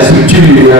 les structures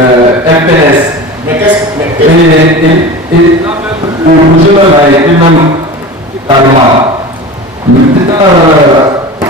MPS. Mais qu'est-ce que... Et le projet même a été même carrément.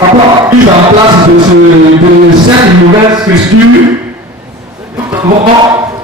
Après mise en place de cette nouvelle structure,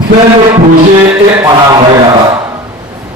faire le projet et on a envoyé là-bas.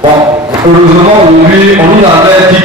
Bon, heureusement aujourd'hui, on nous avait dit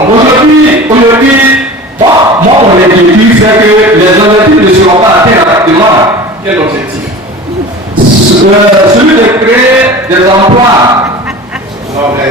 aujourd'hui, bon, moi mon inquiétude c'est que les objectifs ne seront pas atteints rapidement. Quel objectif? Celui de créer des emplois. Non, je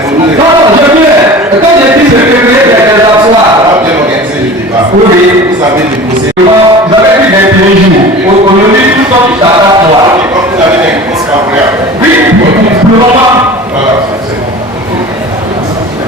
viens. Quand j'ai dit c'est de créer des emplois. On va bien organiser le débat. Oui. Vous avez déposé. Vous avez dit des premiers jours. Aujourd'hui, tout comme ça va voir. Comme vous avez des réponses favorables. Oui, pour le moment. Voilà, c'est bon.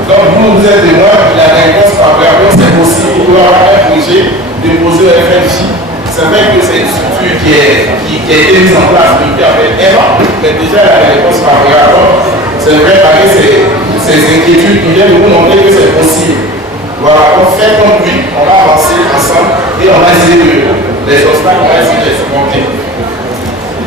Donc vous êtes témoin, il y a des réponses favorables. Donc c'est possible pour avoir un projet déposé au FNJ. C'est vrai que c'est une structure qui a été mise en place depuis après un an, mais déjà il y a des réponses favorables. C'est vrai, avec ces inquiétudes qui viennent nous montrer que c'est possible. Voilà, on fait comme lui, on va avancer ensemble et on va essayer les obstacles, on va essayer de les surmonter.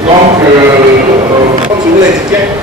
Donc, comme je vous l'indiquais,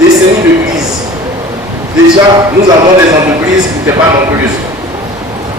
décennie de crise. Déjà, nous avons des entreprises qui n'étaient pas nombreuses.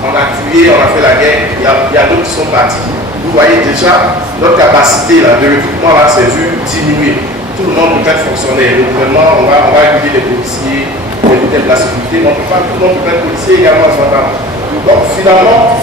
On a tué, on a fait la guerre, il y a d'autres qui sont partis. Vous voyez déjà, notre capacité là, de recrutement là, s'est vu diminuer. Tout le monde peut être fonctionnaire. Le gouvernement, on va réguler les policiers, les de la sécurité, mais tout le monde peut être policier également à ce moment-là. Donc finalement,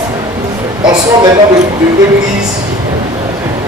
on sort maintenant de crise.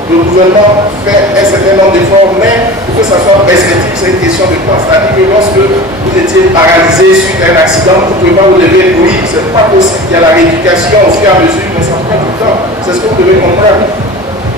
Le gouvernement fait un certain nombre d'efforts, mais pour que ça soit perspective, c'est une question de temps. C'est-à-dire que lorsque vous étiez paralysé suite à un accident, vous ne pouvez pas vous lever. Oui, ce n'est pas possible. Il y a la rééducation au fur et à mesure, mais ça prend du temps. C'est ce que vous devez comprendre.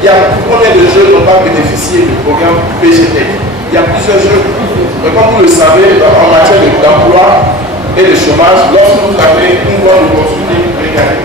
Il y a combien de jeunes n'ont pas bénéficié du programme PGTEC? Il y a plusieurs jeunes. Mais comme vous le savez, en matière d'emploi et de chômage, lorsque vous avez une bonne opportunité, vous pouvez gagner.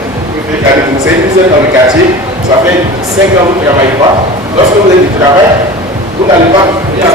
Vous savez, vous êtes dans le quartier, ça fait 5 ans que vous ne travaillez pas. Lorsque vous avez du travail, vous n'allez pas bien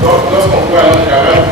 lorsqu'on peut aller au travail,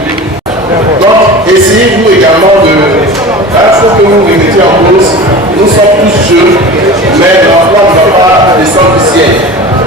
donc, essayez-vous également de... Là, il faut que vous remettiez en cause. Nous sommes tous jeunes, mais l'emploi ne va pas descendre du ciel.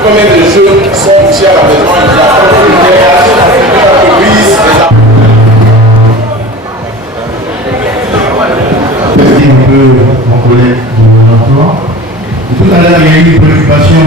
Combien de jeunes sont touchés à la maison? Il y a un peu mon collègue de l'emploi. Tout à l'heure, il y a eu une préoccupation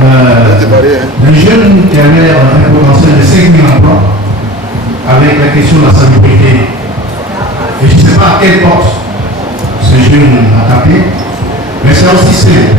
d'un jeune qui avait un potentiel de 5 000 emplois avec la question de la salubrité. Et je ne sais pas à quelle porte ce jeune a tapé, mais c'est aussi simple.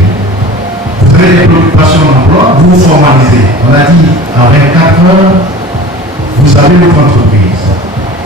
Vous avez des préoccupations d'emploi, vous vous formalisez. On a dit en 24 heures, vous avez votre entreprise.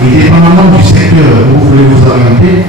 Et dépendamment du secteur où vous voulez vous orienter,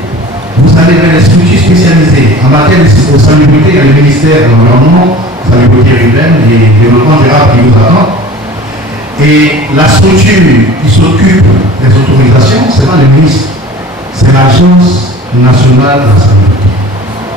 vous allez vers les structures spécialisées. En matière de salubrité, il y a le ministère de l'Environnement, salubrité urbaine et développement durable qui vous attend. Et la structure qui s'occupe des autorisations, ce n'est pas le ministre, c'est l'Agence nationale de la salubrité.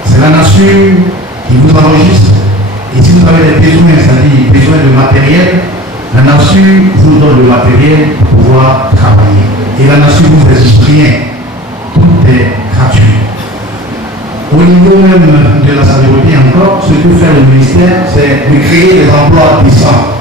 C'est la nation qui vous enregistre. Et si vous avez des besoins, c'est-à-dire besoin de matériel, la nation vous donne le matériel pour pouvoir travailler. Et la nation vous exige rien. Tout est gratuit. Au niveau même de la salubrité encore, ce que fait le ministère, c'est de créer des emplois puissants.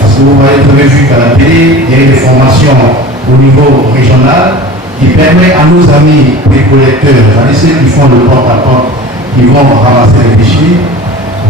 Parce que vous avez vu qu'à la télé, il y a des formations au niveau régional qui permet à nos amis les collecteurs, c'est-à-dire ceux qui font le porte-à-porte, qui vont ramasser les déchets,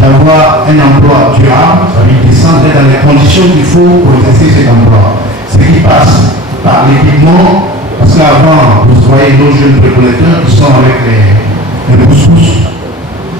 d'avoir un emploi durable, c'est-à-dire descendre dans les conditions qu'il faut pour exercer cet emploi. Ce qui passe par l'équipement, parce qu'avant, vous voyez nos jeunes précollecteurs qui sont avec les pousses-pousses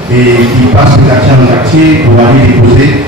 et qui passent de quartier en quartier pour aller déposer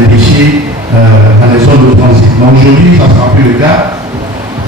les déchets dans les zones de transit. Mais aujourd'hui, ça ne sera plus le cas.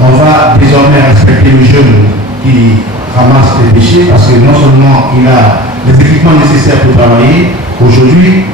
On va désormais respecter le jeune qui ramasse les déchets parce que non seulement il a les équipements nécessaires pour travailler, aujourd'hui,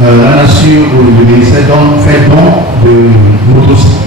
la nation ou le ministère fait don de motocycles.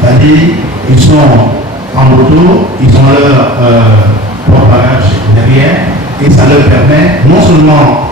C'est-à-dire, ils sont en moto, ils ont leur porte-bagages derrière et ça leur permet non seulement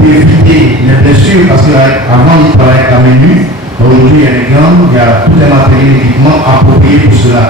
d'éviter les blessures parce qu'avant ils travaillaient avec la menu, aujourd'hui il y a des gants, il y a tous les matériels d'équipement appropriés pour cela.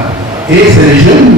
Et c'est les jeunes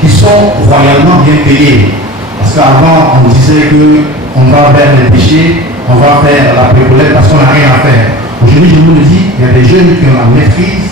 qui sont royalement bien payés. Parce qu'avant on disait qu'on on va vers les déchets, on va faire la précollecte parce qu'on n'a rien à faire. Aujourd'hui, je vous le dis, il y a des jeunes qui ont la maîtrise,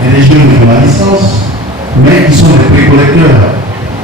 il y a des jeunes qui ont la licence, mais qui sont des précollecteurs.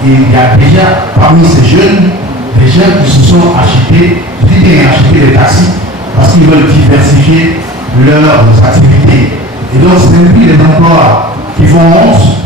Et il y a déjà parmi ces jeunes, des jeunes qui se sont achetés, des taxis, parce qu'ils veulent diversifier leurs activités. Et donc, ce n'est plus des emplois qui font honte,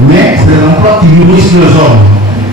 mais c'est des emplois qui nourrissent leurs hommes.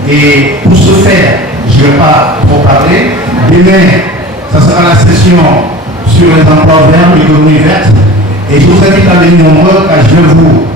Et pour ce faire, je ne vais pas trop parler. Demain, ça sera la session sur les emplois verts, l'économie verte. Et je vous invite à venir nombreux, car je vais vous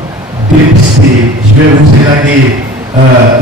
dépister, je vais vous élaguer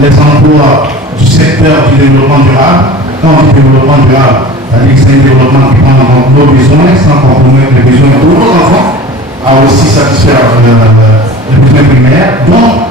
les emplois du secteur du développement durable. Quand on dit développement durable, c'est-à-dire que c'est un développement qui prend en compte nos besoins, sans compromettre les besoins de nos enfants, à aussi satisfaire les besoins primaires. Donc,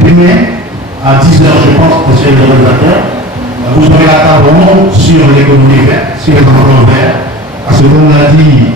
demain, à 10h, je pense, monsieur le réalisateur, vous aurez la table ronde sur l'économie verte, sur les emplois verts. Parce que comme on l'a dit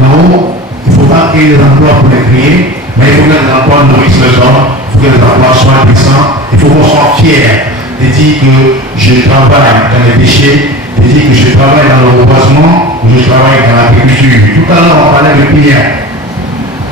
d'en haut, il ne faut pas créer des emplois pour les créer, mais il faut que les emplois nourrissent les hommes, il faut que les emplois soient décents, il faut qu'on soit fiers de dire que je travaille dans les déchets, de dire que je travaille dans le reboisement, ou je travaille dans l'agriculture. Tout à l'heure, on parlait de bien.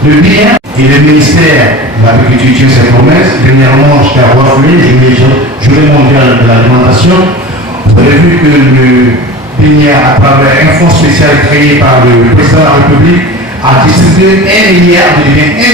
Le bien et le ministère de l'Agriculture, ses promesses. Dernièrement, j'étais à Roifoué, journée mondiale de l'alimentation. Vous avez vu que le PNIA, à travers un fonds spécial créé par le président de la République, a distribué 1 milliard, 1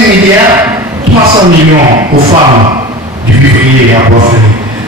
milliard 300 millions aux femmes du février à Roifoué.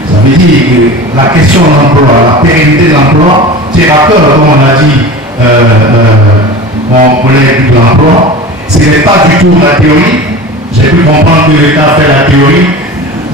Ça veut dire que la question de l'emploi, la pérennité de l'emploi, c'est à cœur, comme on a dit mon collègue de l'emploi. Ce n'est pas du tout la théorie. J'ai pu comprendre que l'État fait la théorie.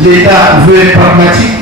L'État veut être pragmatique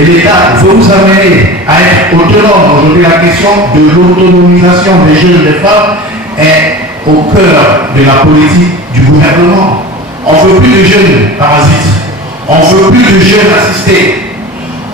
et l'État veut vous amener à être autonome. Aujourd'hui, la question de l'autonomisation des jeunes et des femmes est au cœur de la politique du gouvernement. On ne veut plus de jeunes parasites. On ne veut plus de jeunes assistés.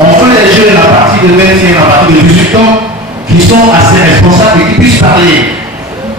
On veut des jeunes à partir de 21, à partir de 18 ans qui sont assez responsables et qui puissent parler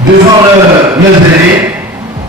devant leurs aînés,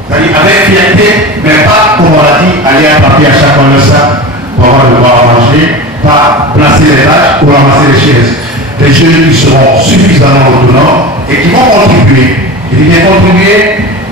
c'est-à-dire avec fierté, mais pas, comme on l'a dit, aller à partir à chaque fois le sac pour avoir de quoi manger, pas placer les tâches ou ramasser les chaises. Des jeunes qui seront suffisamment autonomes et qui vont contribuer,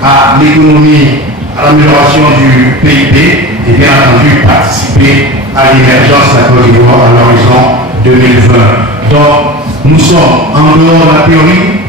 à l'économie, à l'amélioration du PIB et bien entendu participer à l'émergence de la Côte d'Ivoire à l'horizon 2020. Donc, nous sommes en dehors de la théorie.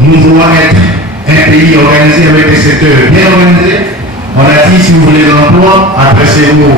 Nous voulons être un pays organisé avec des secteurs bien organisés. On a dit, si vous voulez de l'emploi, adressez-vous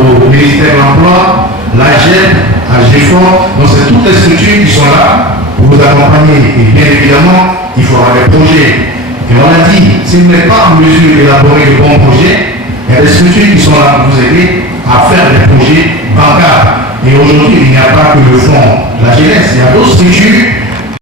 au ministère de l'Emploi, l'AGEP, AGEFOR. Donc, c'est toutes les structures qui sont là pour vous accompagner. Et bien évidemment, il faudra des projets. Et on a dit, si vous n'êtes pas en mesure d'élaborer de bons projets, il y a des structures qui sont là pour vous aider à faire des projets bancables. Et aujourd'hui, il n'y a pas que le fonds de la jeunesse, il y a d'autres structures.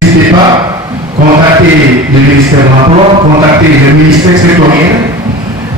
N'hésitez pas. Contactez le ministère de l'Emploi, contactez le ministère sectoriel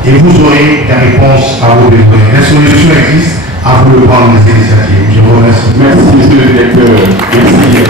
et vous aurez des réponses à vos besoins. Les solutions existent, à vous de prendre les initiatives. Je vous remercie. Merci, monsieur le directeur. Merci.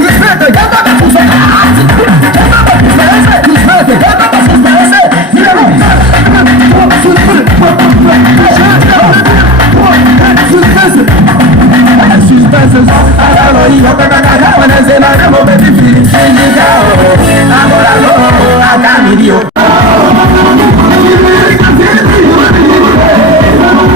Let's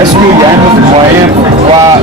Est-ce qu'il y a un autre moyen pour pouvoir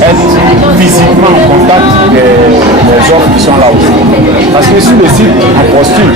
être physiquement en contact des offres qui sont là aujourd'hui? Parce que sur le site, on postule,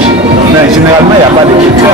mais généralement, il n'y a pas de questions.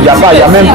Il n'y a même